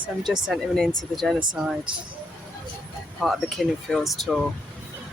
So I'm just entering into the genocide, part of the Killing Fields tour.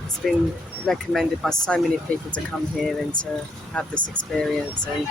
It's been recommended by so many people to come here and to have this experience. And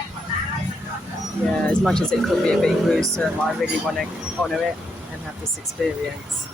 yeah, as much as it could be a bit gruesome, I really want to honour it and have this experience.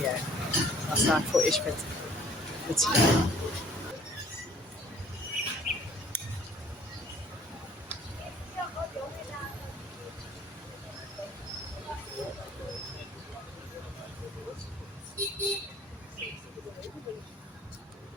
Yeah, that's our footage for today.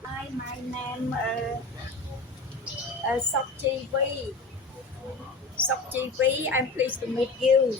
Hi, my name Sok Chi Vi. Sok Chi Vi, I'm pleased to meet you.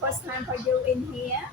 First time for you in here.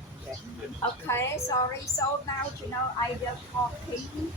Okay, sorry. So now I just talking.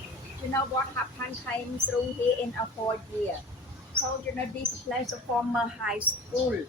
What happened came through here in a 4 year. So this place a former high school,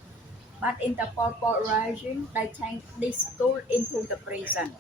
but in the Pol Pot regime they changed this school into the prison.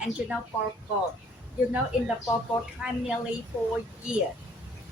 And Pol Pot, in the Pol Pot time nearly 4 years.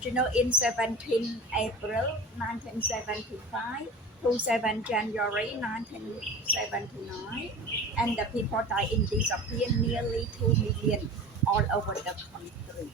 In 17 April 1975 to 7 January 1979, and the people died in disappear nearly 2 million all over the country.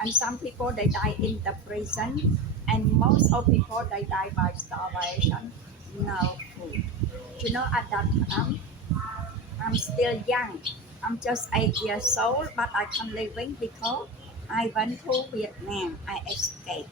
And some people they die in the prison, and most of people they die by starvation, no food. At that time, I'm still young. I'm just 8 years old, but I come living because I went to Vietnam. I escaped.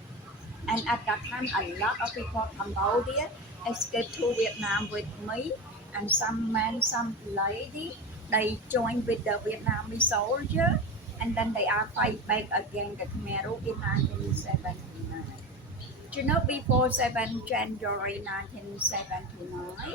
And at that time, a lot of people from Cambodia escaped to Vietnam with me. And some men, some lady, they joined with the Vietnamese soldier. And then they are fight back against the Khmer Rouge in 1979. Before 7 January 1979,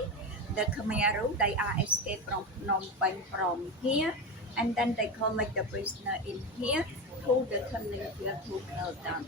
the Khmer Rouge, they are escaped from Phnom Penh from here, and then they collect the prisoner in here to the killing field to kill them.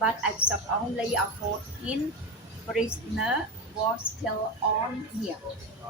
But except only a 14 prisoner was killed on here.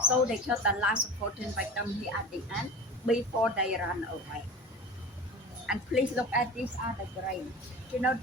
So they killed the last 14 victim here at the end before they ran away. And please look at these are the graves.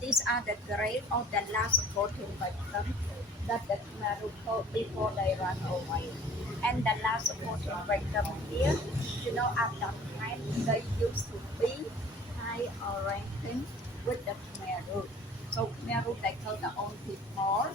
These are the graves of the last 14 victims that the Khmer took before they ran away. And the last 14 victims here, at that time, they used to be high ranking with the Khmer. So Khmer they killed their own people,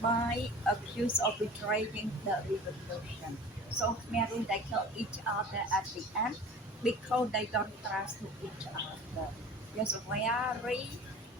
by accused of betraying the revolution. So Khmer they kill each other at the end because they don't trust to each other. Just very,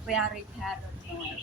very paranoid.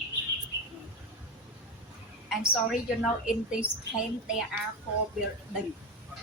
And sorry, in this camp there are 4 buildings,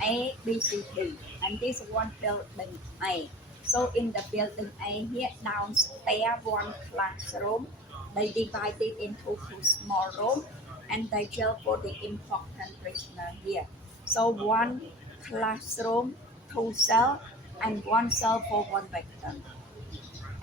A, B, C, D, and this one building A. So in the building A here, downstairs one classroom, they divided into 2 small rooms, and they jail for the important prisoner here. So one classroom, 2 cells, and 1 cell for one victim.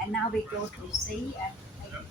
And now we go to see and take a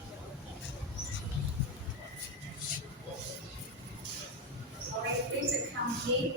sorry, please come in.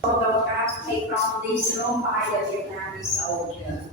Photographs taken from this room by the Vietnamese soldier.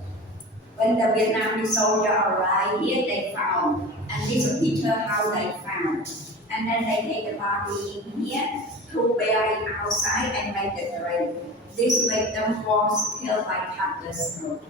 When the Vietnamese soldier arrived here, they found, and this is a picture how they found. And then they take the body in here to bury it outside and make the grave. This victim was killed by cutlass throat.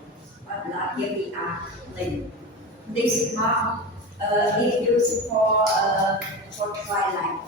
But here we are clean. This mark is used for twilight.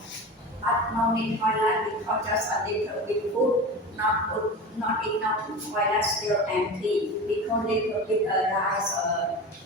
But no need toilet because just a little bit food, not enough toilet still empty because little bit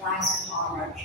rice porridge.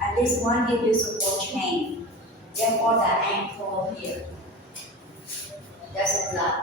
And this one is used for chain. Therefore the ankle here, there's blood.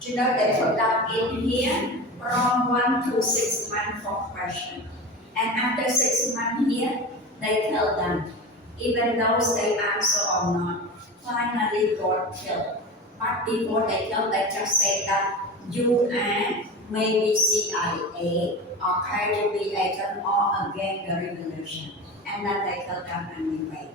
They put that in here from 1 to 6 months for question. And after 6 months here, they kill them. Even though they answer or not, finally got killed. But before they kill, they just say that you are maybe CIA or KGB agent or against the revolution. And then they kill them anyway.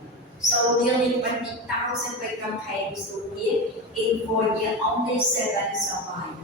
So nearly 20,000 victims came to here. In 4 years, only 7 survived.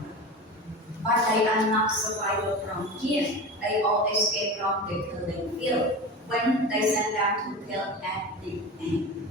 But they are not survivors from here. They all escaped from the killing field when they sent them to kill at the end.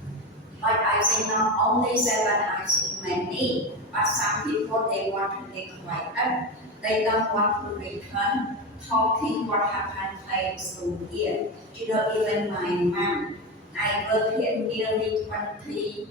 But I say not only 7, I say many. But some people they want to take quiet. They don't want to return talking what happened like school here. Even my mom, I worked here nearly 27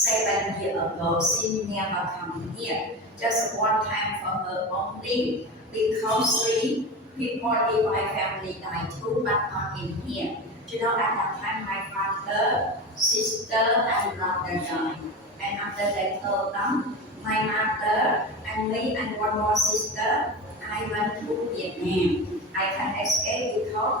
years ago. She never come here. Just one time for her only because 3 people in my family died too, but not in here. At that time, my father, sister, and brother died. And after they told them, my mother and me and one more sister, I went to Vietnam. I can escape because,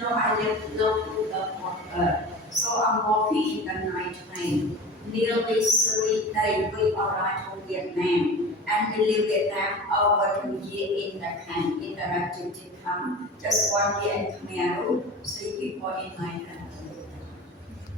I live close to the border. So I'm walking in the night train. Nearly 3 days we arrived to Vietnam. And we live Vietnam over 2 years in the camp, in the refugee camp. Just 1 year in Khmer Rouge, 3 people in my family.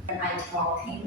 When I talking,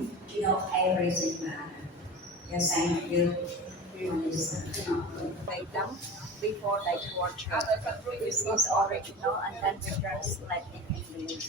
everything matter. Yes, thank you. They dump before they torture. This is original and then we translate in English.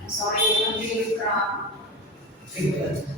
I'm sorry, where are you from?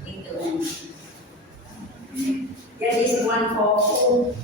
England. Yeah, this one for food.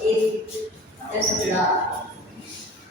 It there's blood.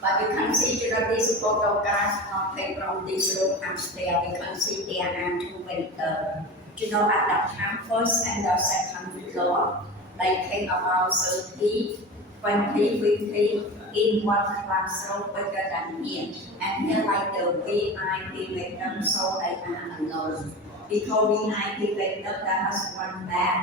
But you can see this photograph not taken from this room upstairs. We can see there are 2 windows. At that time, first and the second floor, they take about 30, 20, 50 in one classroom bigger than here. And here like the VIP victim, so they are alone. Because VIP victim that has one bed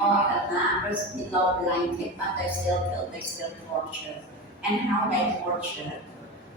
or a mattress below blanket, but they still torture. And how they torture.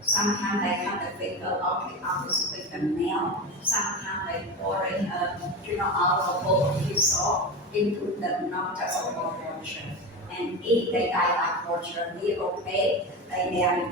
Sometimes they cut the finger off with the nail. Sometimes they pour in alcohol dissolve into the not just for torture. And if they die by torture, we okay, they are in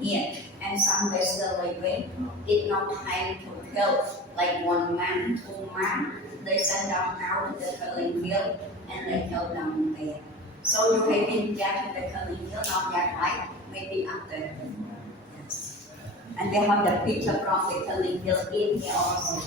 here. And some they still living. It's not time to kill like 1 man, 2 man. They send them out to the killing field and they kill them there. So you have been getting the killing field, not yet right? Maybe after. Yes. And they have the picture from the killing field in here also.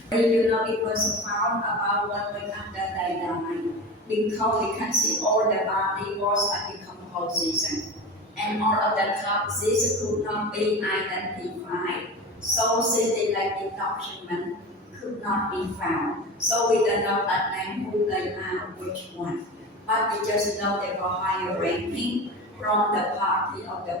It was found about 1 week after they died. Because we can see all the body was a decomposition. And all of the corpses could not be identified. So synthetic document could not be found. So we don't know that name who they are, which one. But we just know they were higher ranking from the party of the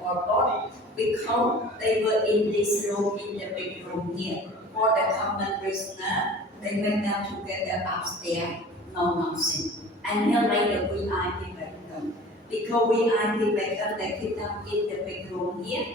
purpose because they were in this room, in the big room here. For the common prisoner, they make them together upstairs, no nothing. And here like the VIP victim. Because VIP victim, they keep them in the big room here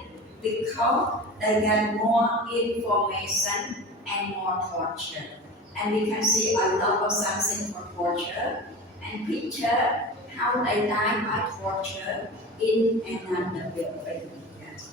because they get more information and more torture. And we can see a lot of something for torture and picture how they die by torture in another building. Yes.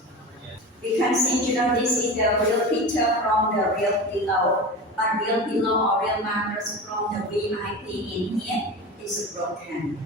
We can see, this is the real picture from the real pillow. But real pillow or real mattress from the VIP in here is broken.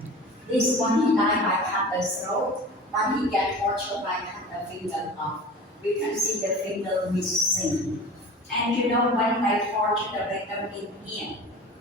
This one he died by cut the throat, but he get tortured by cut the finger off. We can see the finger missing. And when they torture the victim in here,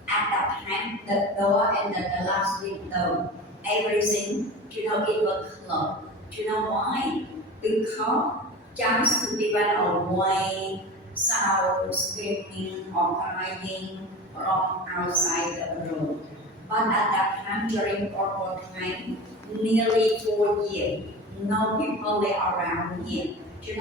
at that time the door and the glass window, everything, it was closed. Why? Because just to prevent away sound, screaming or crying from outside the room. But at that time, during World War time, nearly 4 years, no people were around here. In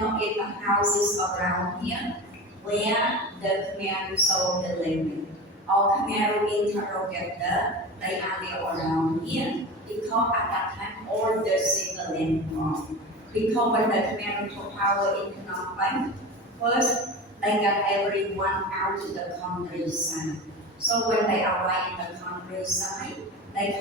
the houses around here, where the Khmer soldier living, or Khmer interrogator, they are there around here. Because at that time, all the civilians gone. Because when the Khmer took power in Phnom Penh, first they got everyone out to the countryside. So when they arrive in the countryside, they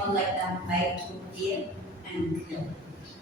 collect them back to here and kill.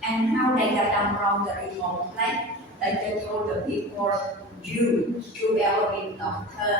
And how they got them from the remote place, they just told the people you ever been doctor,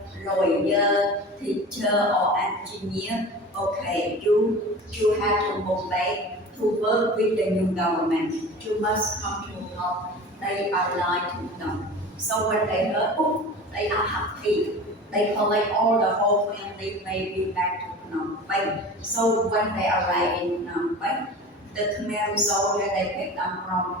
lawyer, teacher, or engineer? Okay, you have to go back to work with the new government. You must come to help. They are lying to them. So when they heard, oh, they are happy. They collect all the whole family, maybe back to Phnom Penh. So when they arrive in Phnom Penh, the Khmer soldier they pick them from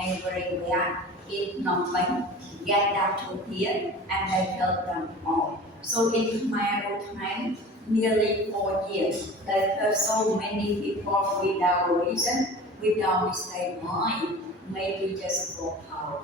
everywhere in Phnom Penh, get them to here, and they kill them all. So in Khmer time, nearly 4 years, they kill so many people without reason, without mistake why, maybe just for power.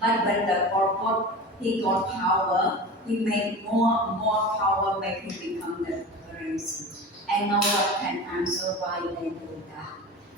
But when the Pol Pot, he got power, he made more power, make him become the president. And no one can answer why they do that.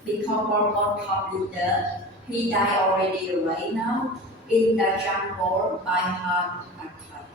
Because Pol Pot top leader, he died already right now in the jungle by heart attack.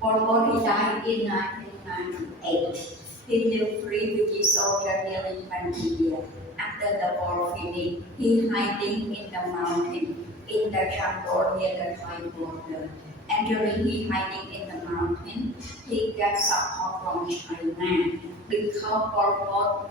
Pol Pot, he died in 1998. He lived free with his soldier nearly 20 years. After the war finished, he hiding in the mountain, in the jungle near the Thai border. And during he hiding in the mountain, he got support from China because Pol Pot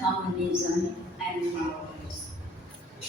communism and terrorism.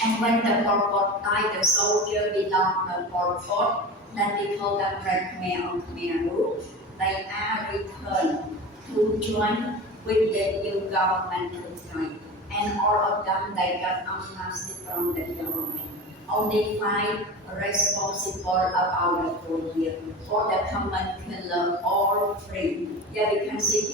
And when the Pol Pot died, the soldier belonged to Pol Pot, then we call them Red Khmer or Khmer Rouge. They are returned to join with the new government today. And all of them, they got amnesty from the government. Only 5 responsible about the whole year. For the common killer, all free. Here we can see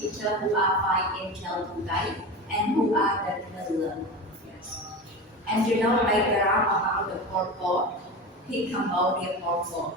people who are fighting till today and who are the killer. Yes. And you know background about the Pol Pot, he Cambodia Pol Pot,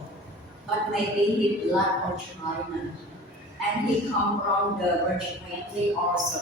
but maybe he blood of China. And he come from the rich family also.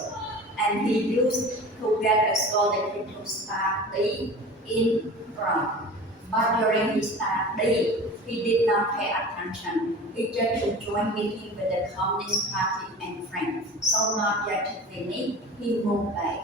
And he used to get a scholarship to study in France. But during his study, he did not pay attention. He just to join meeting with the Communist Party and France. So not yet to finish, he moved back.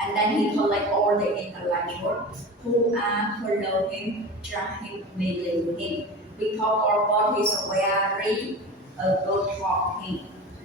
And then he collect all the intellectuals who are follow him, try him, believe him. Because Pol Pot is very good talking,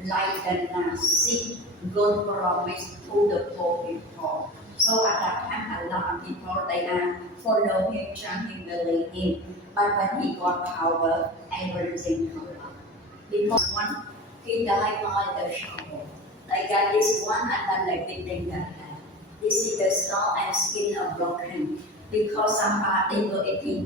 like the Nazi, good promise to the poor people. So at that time, a lot of people, they are follow him, chant him, believe him. But when he got power, everything collapsed. Because one, he died by the shovel. They got this one and then they beating their head. This is the skull and skin are broken. Because somebody were eating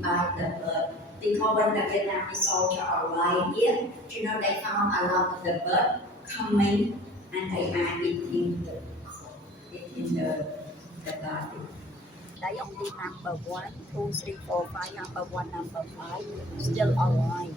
by the bird. Because when the Vietnamese soldier arrived here, you know, they found a lot of the bird coming and they are eating the body. They only number 1, 2, 3, 4, 5, number 1, number 5, still alive.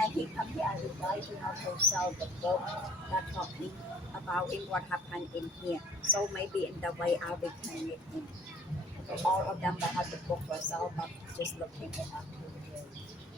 And he come here every day, you know, to sell the book that talking about in what happened in here. So maybe in the way I will can meet him. So all of them that have the book for sale, but just looking it up here.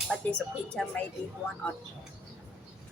But this picture maybe 1 or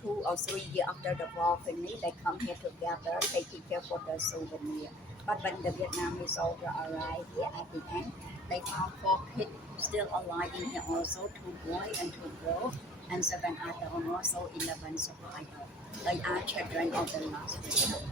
2 or 3 years after the war finished, they come here together, taking care for the souvenir. But when the Vietnamese soldier arrived here at the end, they found 4 kids still alive in here also, 2 boys and 2 girls, and 7 adults, also 11 survivors. They are children of the last victim.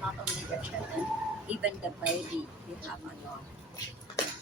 Not only the children, even the baby, we have a lot.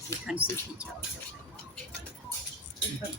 You can see picture of the fine.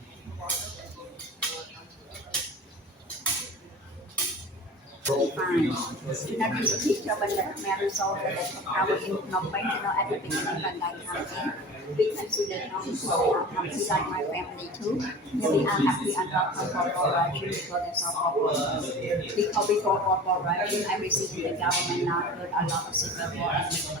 You know, this picture when the Khmer soldier that took power in Phnom Penh, you know, at the beginning when they come in, we can see the people are happy, like my family too. They are happy and not for corporation because they saw corporation. Because before corporation, everything in the government now heard a lot of civil war and stuff.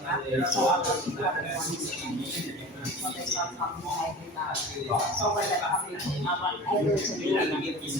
So a lot of people want to change. So they start coming everybody. So when they come in power, everything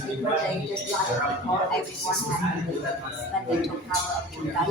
because they just like people, everyone had to leave. When they took power of July,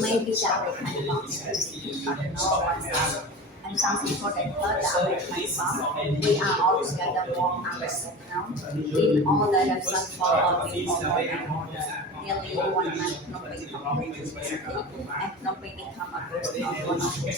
maybe that will kind of not in the city, but no one else. And And some people they heard the American song. We are all together walk our town in order that some following order and order. Nearly 1 month Phnom Penh completely city and Phnom Penh become a ghost town one of the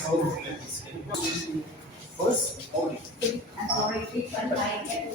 I'm sorry, different I get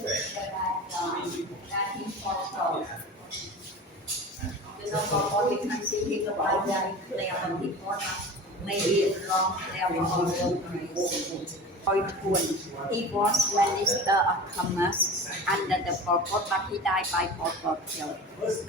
that in photo. You know, for we can see people like very clear when people maybe wrong clear or he was Minister of Commerce under the Pol Pot, but he died by Pol Pot killed. That's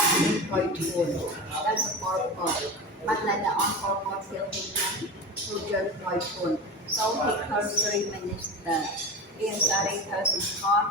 a Pol Pot. But later on, Pol Pot killed him through John Pol. So he became minister. In Sari Persian Khan,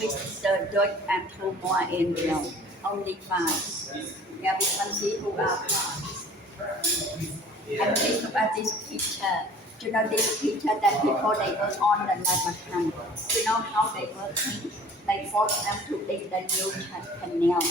Mr. Dutch and two more angels, only 5. Yeah, we can see who are 5. And think about this picture. You know this picture that people they work on the Lebanon. You know how they working? They force them to dig the new canal.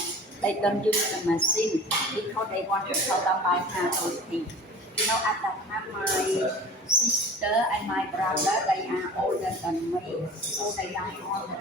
They don't use the machine because they want to tell them by hand those things. You know at that time my sister and my brother they are older than me, so they died on the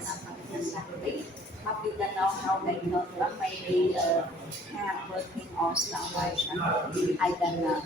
Lebanon. But we don't know how they work them. Maybe hard working or starvation. I don't know.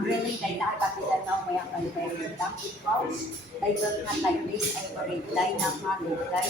Really they died but we don't know where they buried them because they work hard like this every day, not holiday,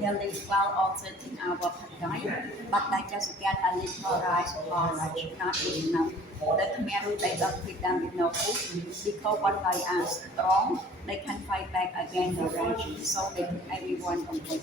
nearly 12 or 13 hours per day, but they just get a little rice porridge, not enough. The Khmer they don't feed them with no food because when they are strong, they can fight back against the regime, so they put everyone on it.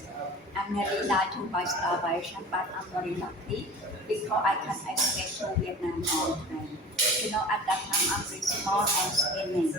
I nearly died too by starvation, but I'm very lucky because I can escape to Vietnam on train. You know, at that time I'm very small and skinny.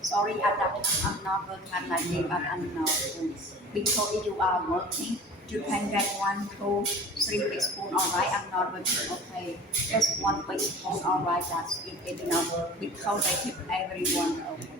Sorry, at that time I'm not working like this, but I'm not food. Because if you are working, you can get 1, 2, 3 big spoon, alright, I'm not working, okay. Just 1 big spoon, alright, that's it, enough. Because they keep everyone okay.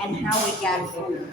And how we get food?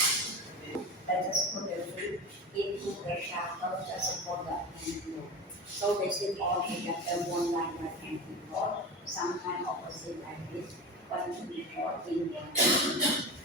They just put the food into the shackle just for the people. So they sit all together, one like that and people, sometimes opposite like this, one people in there.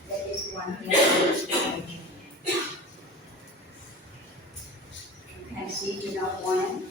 There is one here. You can see, you know, 1,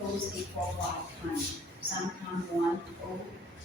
2, 3, 4, 5 times. Sometimes 1, 2,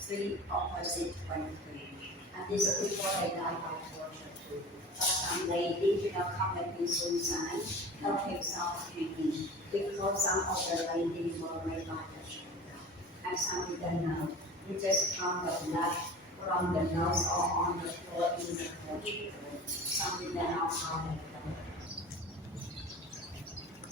3 opposite 20. And these people they die by torture too. But some ladies, you know, committing suicide, they'll take self-hanging because some of the ladies were raped by the children. And some didn't know. You just count the blood from the nose or on the floor in the torture. Some didn't know how they